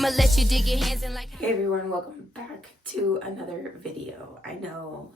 I'ma let you dig your hands in like. Hey everyone, welcome back to another video. I know,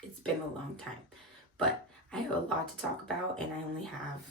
it's been a long time, but I have a lot to talk about and I only have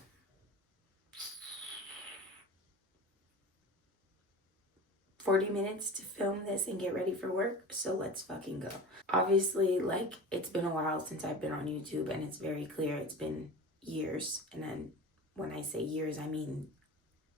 40 minutes to film this and get ready for work, so let's fucking go. Obviously, like, it's been a while since I've been on YouTube and it's very clear it's been years, and then when I say years, I mean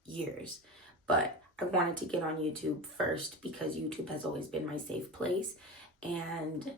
years. But I wanted to get on YouTube first because YouTube has always been my safe place, and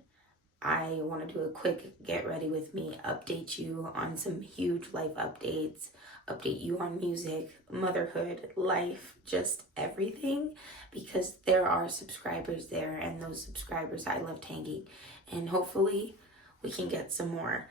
I want to do a quick get ready with me, update you on some huge life updates, update you on music, motherhood, life, just everything, because there are subscribers there, and those subscribers I love tagging, and hopefully we can get some more.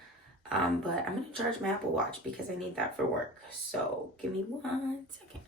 But I'm gonna charge my Apple Watch because I need that for work, so give me 1 second.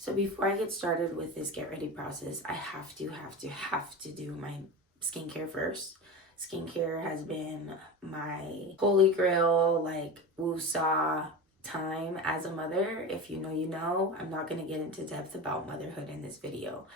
So before I get started with this get ready process, I have to do my skincare first. Skincare has been my holy grail, like woosah time as a mother. If you know, you know. I'm not going to get into depth about motherhood in this video,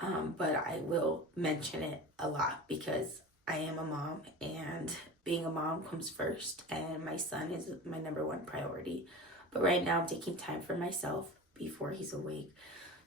but I will mention it a lot because I am a mom, and being a mom comes first, and my son is my #1 priority. But right now I'm taking time for myself before he's awake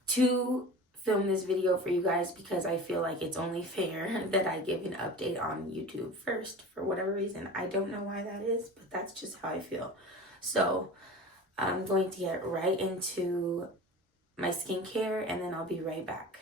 to film this video for you guys, because I feel like it's only fair that I give an update on YouTube first. For whatever reason, I don't know why that is, but that's just how I feel. So I'm going to get right into my skincare and then I'll be right back.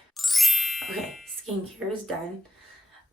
Okay, skincare is done.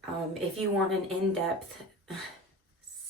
If you want an in-depth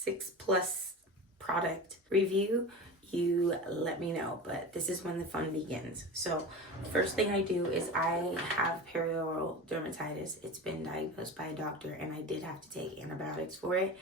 6+ product review, you let me know, but this is when the fun begins. So first thing I do is I have perioral dermatitis. It's been diagnosed by a doctor and I did have to take antibiotics for it.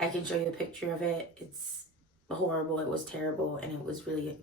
I can show you a picture of it. It's horrible. It was terrible, and it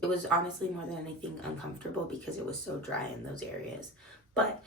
was honestly more than anything uncomfortable because it was so dry in those areas. But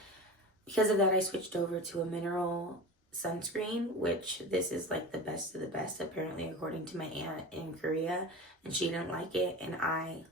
because of that, I switched over to a mineral sunscreen, which this is like the best of the best, apparently, according to my aunt in Korea, and she didn't like it, and I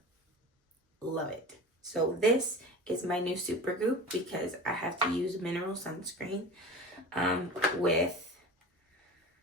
love it. So this is my new super goop because I have to use mineral sunscreen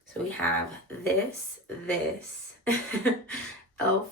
so we have this elf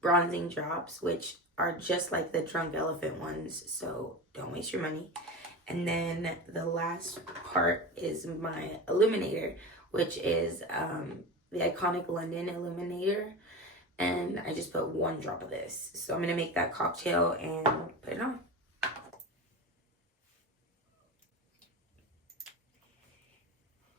bronzing drops, which are just like the Drunk Elephant ones, so don't waste your money. And then the last part is my illuminator, which is the iconic London illuminator. And I just put 1 drop of this. So I'm going to make that cocktail and put it on.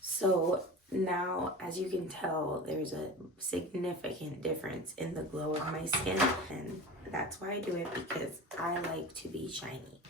So now, as you can tell, there's a significant difference in the glow of my skin, and that's why I do it, because I like to be shiny.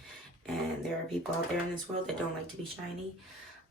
And there are people out there in this world that don't like to be shiny.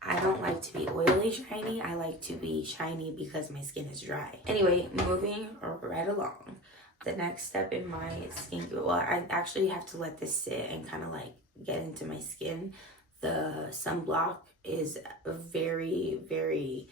I don't like to be oily shiny. I like to be shiny because my skin is dry. Anyway, moving right along. The next step in my skincare, well, I actually have to let this sit and kind of like get into my skin. The sunblock is very, very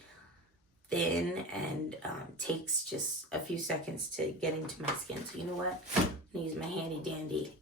thin and takes just a few seconds to get into my skin. So you know what? I'm gonna use my handy dandy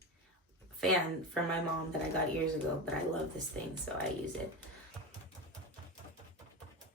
fan from my mom that I got years ago, but I love this thing, so I use it.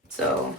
So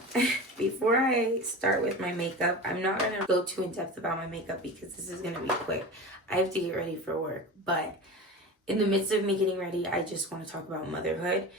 before I start with my makeup, I'm not gonna go too in depth about my makeup because this is gonna be quick. I have to get ready for work, but in the midst of me getting ready, I just want to talk about motherhood.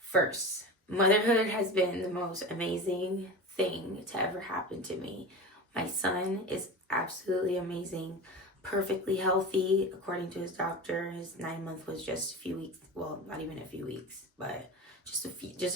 First, motherhood has been the most amazing thing to ever happen to me. My son is absolutely amazing, perfectly healthy, according to his doctor. His 9-month was just a few weeks, well, not even a few weeks, but just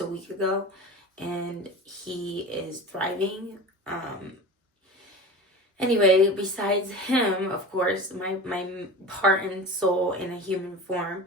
a week ago, and he is thriving. Anyway, besides him, of course, my heart and soul in a human form,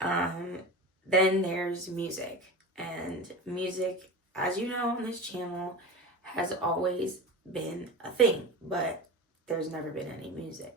then there's music. And music, as you know on this channel, has always been a thing, but there's never been any music.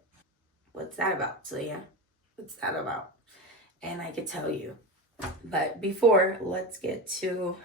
What's that about? So yeah, What's that about? And I could tell you. But before, let's get to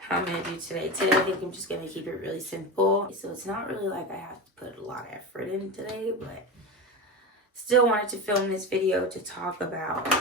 how I'm going to do today. Today, I think I'm just going to keep it really simple. So it's not really like I have to put a lot of effort in today, but still wanted to film this video to talk about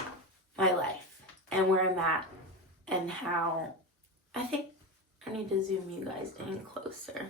my life and where I'm at and how I think I need to zoom you guys in closer.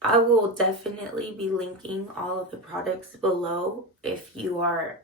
I will definitely be linking all of the products below if you are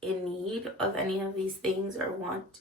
in need of any of these things or want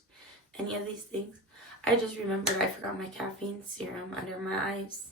any of these things. I just remembered I forgot my caffeine serum under my eyes.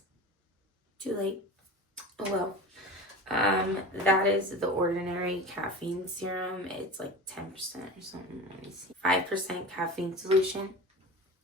Too late. Oh well. That is the ordinary caffeine serum. It's like 10% or something. Let me see. 5% caffeine solution.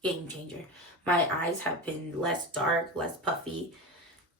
Game changer. My eyes have been less dark, less puffy.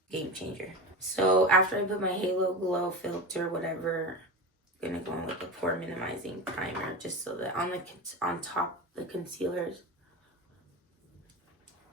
Game changer. So after I put my Halo Glow filter, whatever, I'm gonna go in with the pore minimizing primer just so that on top the concealers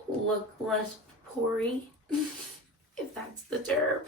look less pory, if that's the term.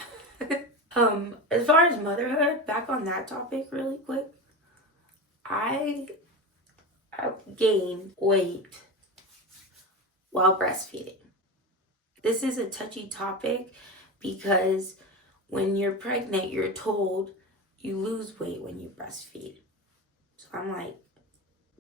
As far as motherhood, back on that topic really quick, I gained weight while breastfeeding. This is a touchy topic because when you're pregnant, you're told you lose weight when you breastfeed. So I'm like,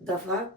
the fuck?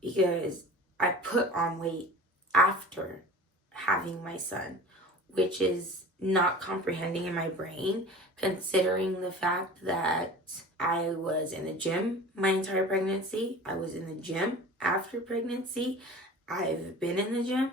Because I put on weight after having my son, which is not comprehending in my brain, considering the fact that I was in the gym my entire pregnancy. I was in the gym after pregnancy. I've been in the gym.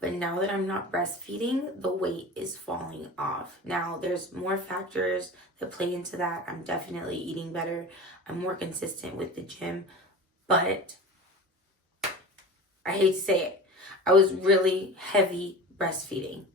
But now that I'm not breastfeeding, the weight is falling off. Now, there's more factors that play into that. I'm definitely eating better. I'm more consistent with the gym. But I hate to say it, I was really heavy breastfeeding.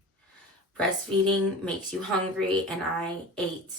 Breastfeeding makes you hungry, and I ate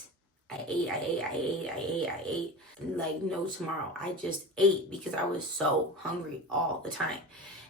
like no tomorrow. I just ate because I was so hungry all the time.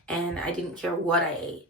And I didn't care what I ate.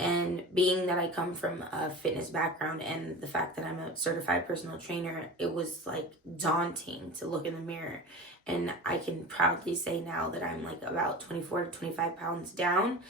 And being that I come from a fitness background and the fact that I'm a certified personal trainer, it was like daunting to look in the mirror. And I can proudly say now that I'm like about 24 to 25 pounds down,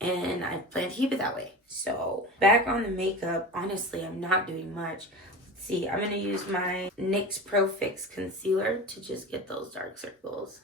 and I plan to keep it that way. So back on the makeup, honestly, I'm not doing much. Let's see, I'm going to use my NYX Pro Fix concealer to just get those dark circles.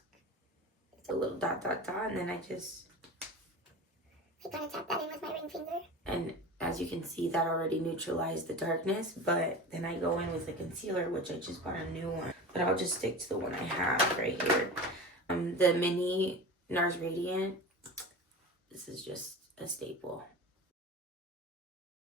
A little dot, and then I just... I'm gonna tap that in with my ring finger. And as you can see, that already neutralized the darkness, but then I go in with a concealer, which I just bought a new one. But I'll just stick to the one I have right here. The mini NARS Radiant. This is just a staple.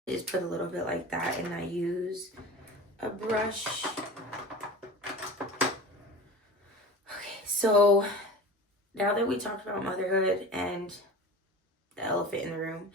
I just put a little bit like that, and I use a brush. Okay, so now that we talked about motherhood and the elephant in the room,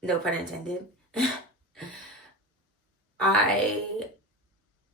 no pun intended, I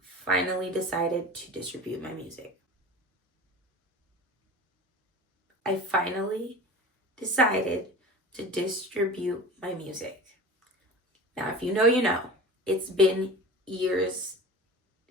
finally decided to distribute my music. I finally decided to distribute my music. Now, if you know, you know. It's been years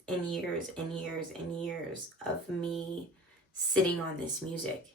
and years and years and years of me sitting on this music.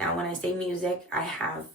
Now, when I say music, I have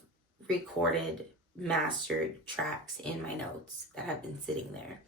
recorded, mastered tracks in my notes that have been sitting there.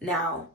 Now,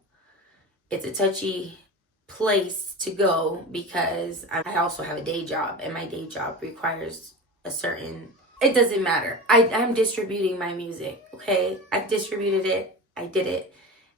it's a touchy place to go because I also have a day job, and my day job requires a certain... It doesn't matter. I'm distributing my music, okay? I've distributed it. I did it.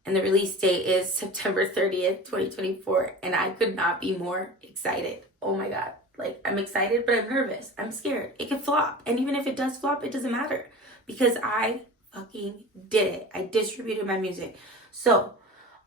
And the release date is September 30th, 2024. And I could not be more excited. Oh my God. Like, I'm excited, but I'm nervous. I'm scared. It could flop. And even if it does flop, it doesn't matter. Because I fucking did it. I distributed my music. So,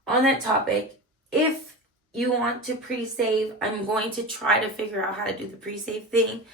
on that topic, if you want to pre-save, I'm going to try to figure out how to do the pre-save thing.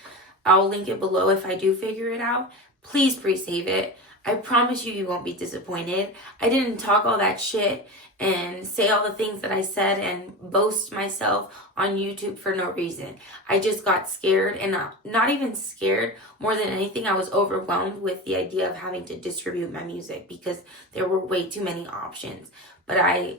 I'll link it below if I do figure it out. Please pre-save it. I promise you, you won't be disappointed. I didn't talk all that shit and say all the things that I said and boast myself on YouTube for no reason. I just got scared, and not even scared. More than anything, I was overwhelmed with the idea of having to distribute my music because there were way too many options. But I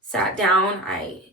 sat down, I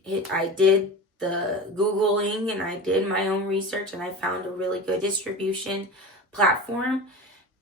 did the Googling and I did my own research and I found a really good distribution platform.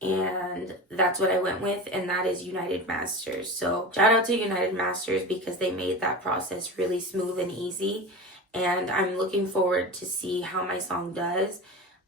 And that's what I went with, and that is United Masters. So shout out to United Masters because they made that process really smooth and easy. And I'm looking forward to see how my song does.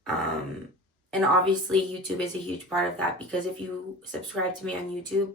And obviously YouTube is a huge part of that because if you subscribe to me on YouTube,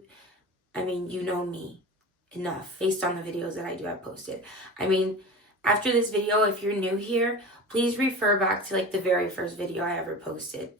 I mean, you know me enough based on the videos that I have posted. I mean, after this video, if you're new here, please refer back to like the very first video I ever posted.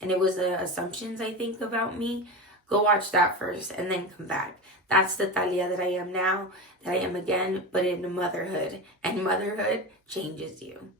And it was assumptions, I think, about me. Go watch that first and then come back. That's the Talia that I am now, that I am again, but in motherhood. And motherhood changes you.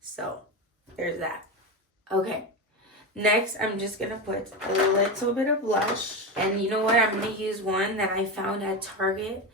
So, there's that. Okay. Next, I'm just going to put a little bit of blush. And you know what? I'm going to use one that I found at Target.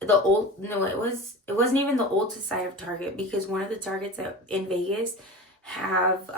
It wasn't even the Ulta side of Target because one of the Targets in Vegas have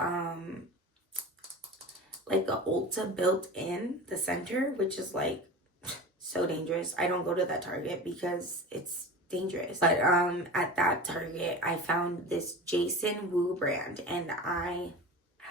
like a Ulta built in the center, which is like so dangerous. I don't go to that Target because it's dangerous. But at that Target, I found this Jason Wu brand, and I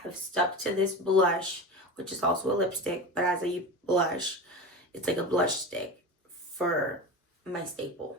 have stuck to this blush, which is also a lipstick, but as a blush, it's like a blush stick for my staple.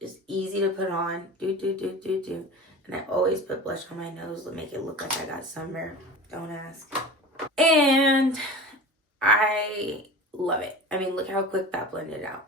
Just easy to put on. And I always put blush on my nose to make it look like I got sunburn. Don't ask. And I love it. I mean, look how quick that blended out.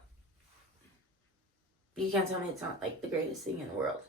You can't tell me it's not like the greatest thing in the world.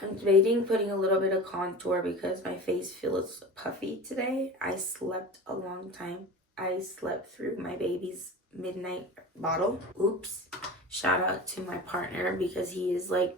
I'm debating putting a little bit of contour because my face feels puffy today. I slept a long time. I slept through my baby's midnight bottle. Oops. Shout out to my partner because he is like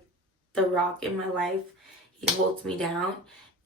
the rock in my life. He holds me down.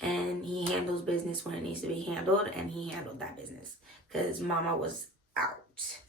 And he handles business when it needs to be handled. And he handled that business. Because mama was out.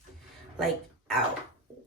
Like, out.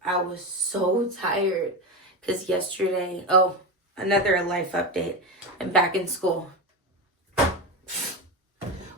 I was so tired. Because yesterday... Oh, another life update. I'm back in school.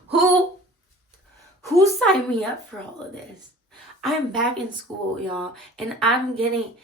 Who signed me up for all of this? I'm back in school, y'all. And I'm getting...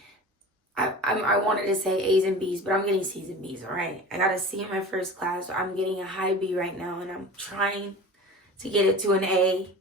I wanted to say A's and B's, but I'm getting C's and B's, all right? I got a C in my first class. So I'm getting a high B right now, and I'm trying to get it to an A.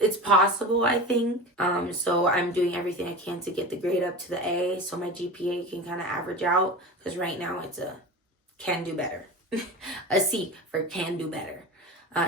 It's possible, I think. So I'm doing everything I can to get the grade up to the A so my GPA can kind of average out, because right now it's a can do better. A C for can do better.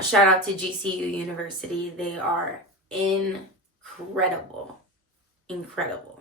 Shout out to GCU University. They are incredible. Incredible.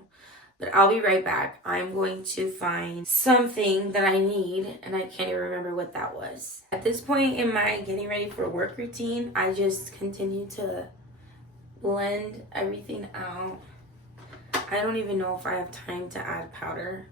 But I'll be right back. I'm going to find something that I need, and I can't even remember what that was. At this point in my getting ready for work routine, I just continue to blend everything out. I don't even know if I have time to add powder.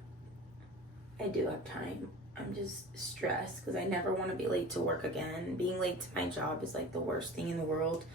I do have time. I'm just stressed because I never want to be late to work again. Being late to my job is like the worst thing in the world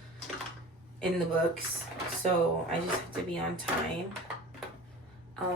in the books. So I just have to be on time.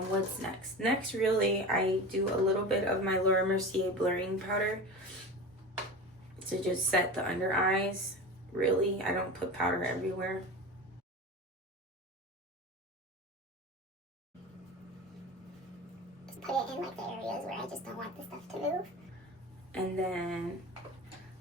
What's next? Next, really, I do a little bit of my Laura Mercier blurring powder to just set the under eyes. Really, I don't put powder everywhere. Just put it in like the areas where I just don't want the stuff to move. And then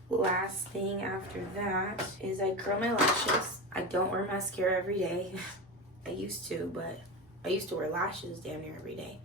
last thing after that is I curl my lashes. I don't wear mascara every day. I used to, but I used to wear lashes damn near every day.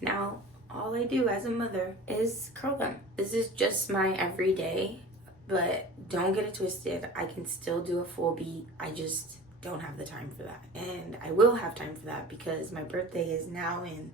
Now, all I do as a mother is curl them. This is just my everyday, but don't get it twisted. I can still do a full beat. I just don't have the time for that. And I will have time for that because my birthday is now in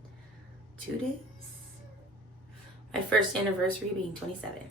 2 days. My first anniversary being 27.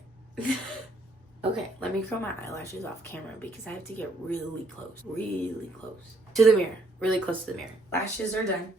Okay, let me curl my eyelashes off camera because I have to get really close to the mirror. Really close to the mirror. Lashes are done.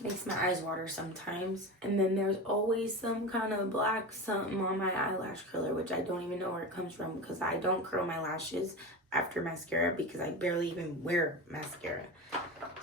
Makes my eyes water sometimes. And then there's always some kind of black something on my eyelash curler, which I don't even know where it comes from because I don't curl my lashes after mascara because I barely even wear mascara.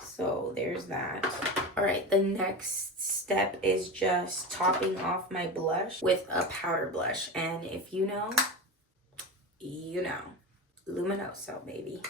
So there's that. All right, the next step is just topping off my blush with a powder blush. And if you know, you know. Luminoso, baby.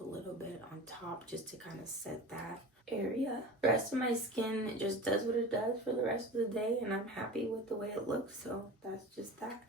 a little bit on top just to kind of set that area. The rest of my skin just does what it does for the rest of the day, and I'm happy with the way it looks, so that's just that.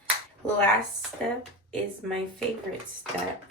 Last step is my favorite step.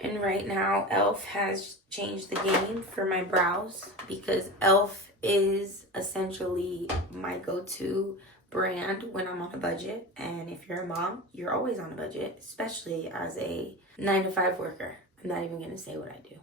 And right now, e.l.f. has changed the game for my brows because e.l.f. is essentially my go-to brand when I'm on a budget. And if you're a mom, you're always on a budget, especially as a 9-to-5 worker. I'm not even going to say what I do.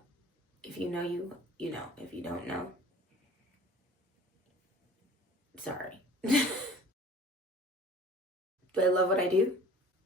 If you know, you know. If you don't know, sorry. Do I love what I do?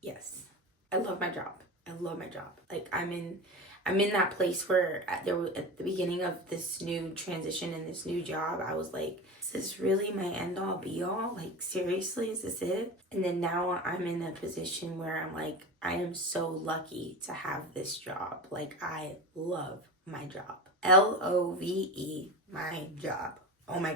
Yes. I love my job. I love my job. Like I'm in that place where at the beginning of this new transition and this new job, I was like, is this really my end all be all? Like seriously, is this it? And then now I'm in a position where I'm like, I am so lucky to have this job. Like I love my job. LOVE, my job. Oh my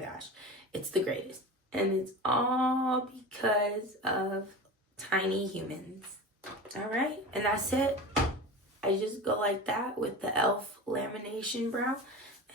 gosh, it's the greatest. And it's all because of tiny humans. All right, and that's it. I just go like that with the e.l.f. lamination brow.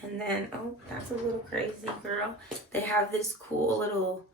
And then, oh, that's a little crazy, girl. They have this cool little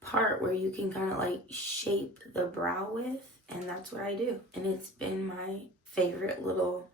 part where you can kind of like shape the brow with, and that's what I do. And it's been my favorite little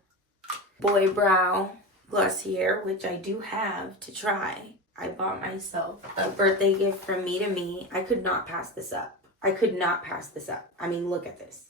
boy brow glossier, which I do have to try. I bought myself a birthday gift from me to me. I could not pass this up. I could not pass this up. I mean, look at this.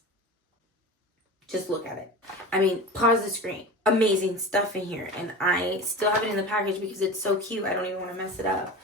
Just look at it. I mean, pause the screen. Amazing stuff in here. And I still have it in the package because it's so cute. I don't even want to mess it up.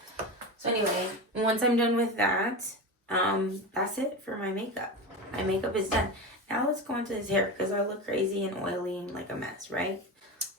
So anyway, once I'm done with that, that's it for my makeup. My makeup is done. Now let's go into this hair because I look crazy and oily and like a mess, right?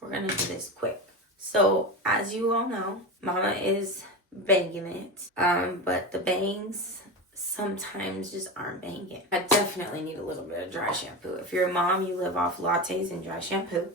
We're going to do this quick. So as you all know, Mama is banging it. But the bangs sometimes just aren't banging. I definitely need a little bit of dry shampoo. If you're a mom, you live off lattes and dry shampoo.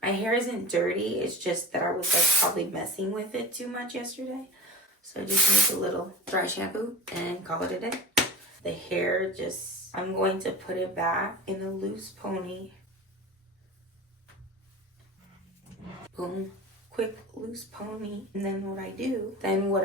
My hair isn't dirty. It's just that I was like probably messing with it too much yesterday. So I just need a little dry shampoo and call it a day. The hair just, I'm going to put it back in a loose pony. Boom. Quick loose pony. And then what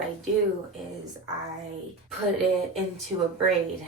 I do is I put it into a braid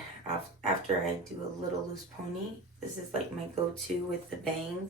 after I do a little loose pony. This is like my go-to with the bangs.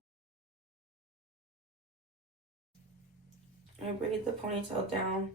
I braid the ponytail down.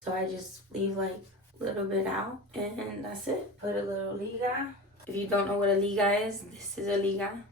So I just leave like a little bit out and that's it. Put a little liga. If you don't know what a liga is, this is a liga.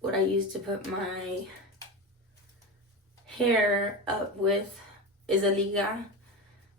What I use to put my hair up with is a liga.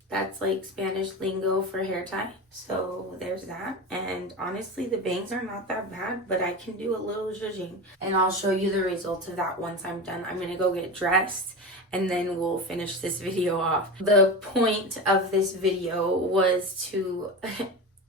That's like Spanish lingo for hair tie. So there's that. And honestly, the bangs are not that bad, but I can do a little zhuzhing. And I'll show you the results of that once I'm done. I'm gonna go get dressed and then we'll finish this video off. The point of this video was to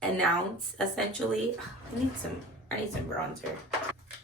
announce, essentially, I need some bronzer.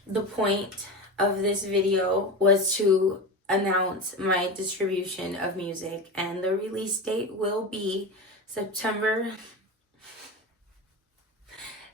The point of this video was to announce my distribution of music, and the release date will be September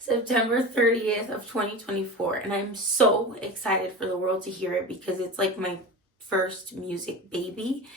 30th of 2024, and I'm so excited for the world to hear it because it's like my first music baby,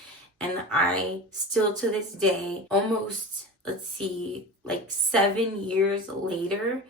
and I still to this day, almost, let's see, like 7 years later,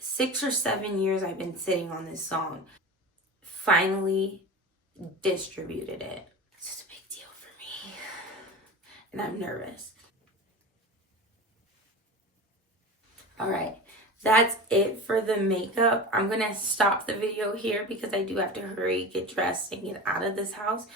6 or 7 years I've been sitting on this song, finally distributed it. It's just a big deal for me, and I'm nervous. All right, that's it for the makeup. I'm gonna stop the video here because I do have to hurry, get dressed, and get out of this house.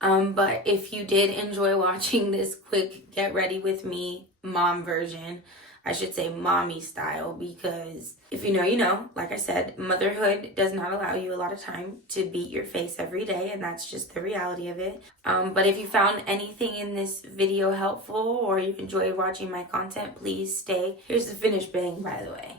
But if you did enjoy watching this quick get ready with me mom version, I should say mommy style, because if you know, you know. Like I said, motherhood does not allow you a lot of time to beat your face every day, and that's just the reality of it. But if you found anything in this video helpful or you enjoyed watching my content, please stay. Here's the finished bang, by the way.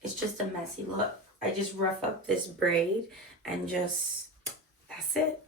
It's just a messy look. I just rough up this braid and just, that's it.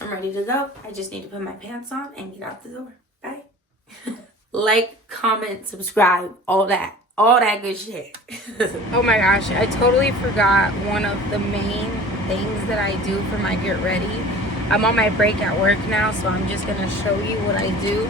I'm ready to go. I just need to put my pants on and get out the door. Bye. Like, comment, subscribe, all that good shit. Oh my gosh, I totally forgot one of the main things that I do for my get ready. I'm on my break at work now, so I'm just gonna show you what I do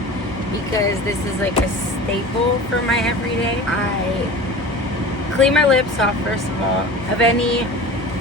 because this is like a staple for my everyday. I clean my lips off first of all of any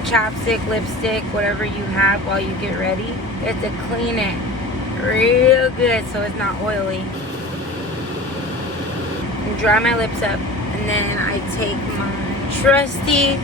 chapstick, lipstick, whatever you have while you get ready. You have to clean it real good so it's not oily. And dry my lips up, and then I take my trusty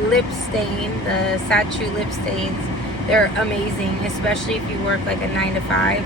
lip stain, the Sachu lip stains. They're amazing, especially if you work like a 9 to 5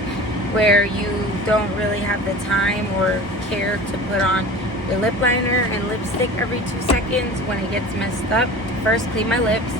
where you don't really have the time or care to put on your lip liner and lipstick every 2 seconds when it gets messed up. First, clean my lips,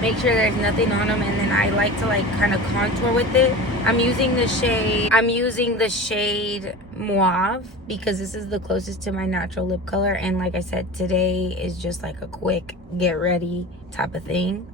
make sure there's nothing on them, and then I like to like kind of contour with it. I'm using the shade Mauve because this is the closest to my natural lip color, and like I said, today is just like a quick get ready type of thing.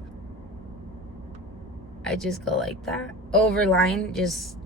I just go like that, overline just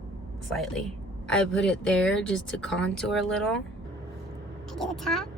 slightly. I put it there just to contour a little. I do the top,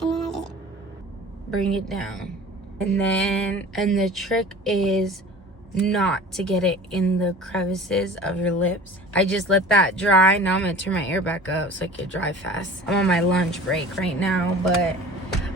and then I just Bring it down. And the trick is not to get it in the crevices of your lips. I just let that dry. Now I'm gonna turn my air back up so I can dry fast. I'm on my lunch break right now, but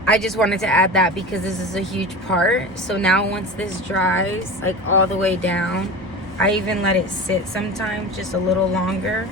I just wanted to add that because this is a huge part. So now once this dries like all the way down, I even let it sit sometimes just a little longer.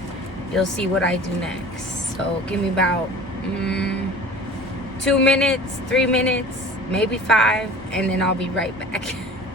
You'll see what I do next. So give me about 2 minutes, 3 minutes, maybe 5, and then I'll be right back.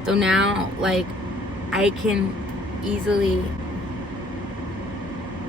So now, like, I can easily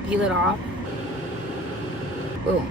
peel it off. Boom.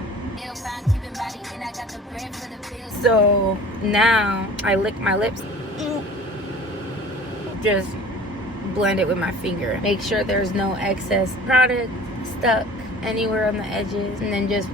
So now I lick my lips. Just blend it with my finger. Make sure there's no excess product stuck anywhere on the edges, and then just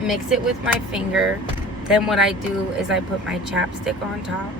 mix it with my finger. Then what I do is I put my chapstick on top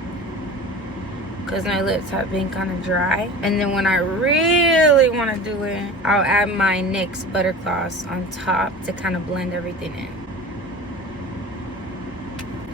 because my lips have been kind of dry. And then when I really want to do it, I'll add my NYX butter gloss on top to kind of blend everything in.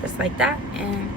Just like that, and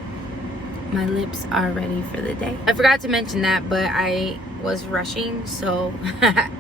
my lips are ready for the day. I forgot to mention that, but I was rushing, so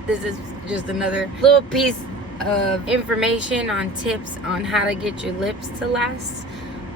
this is just another little piece of information on tips on how to get your lips to last,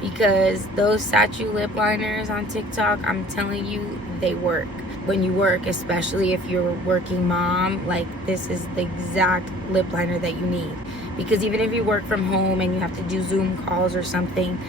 because those Sachu lip liners on TikTok, I'm telling you, they work. When you work, especially if you're a working mom, like, this is the exact lip liner that you need. Because even if you work from home and you have to do Zoom calls or something,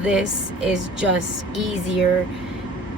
this is just easier,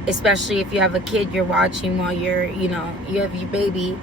especially if you have a kid you're watching while you're, you have your baby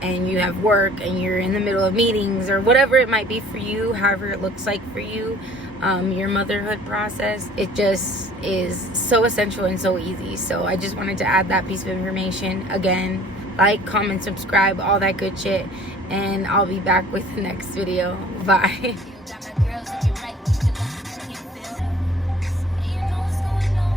and you have work and you're in the middle of meetings or whatever it might be for you, however it looks like for you, your motherhood process. It just is so essential and so easy. So I just wanted to add that piece of information. Again, like, comment, subscribe, all that good shit, and I'll be back with the next video. Bye.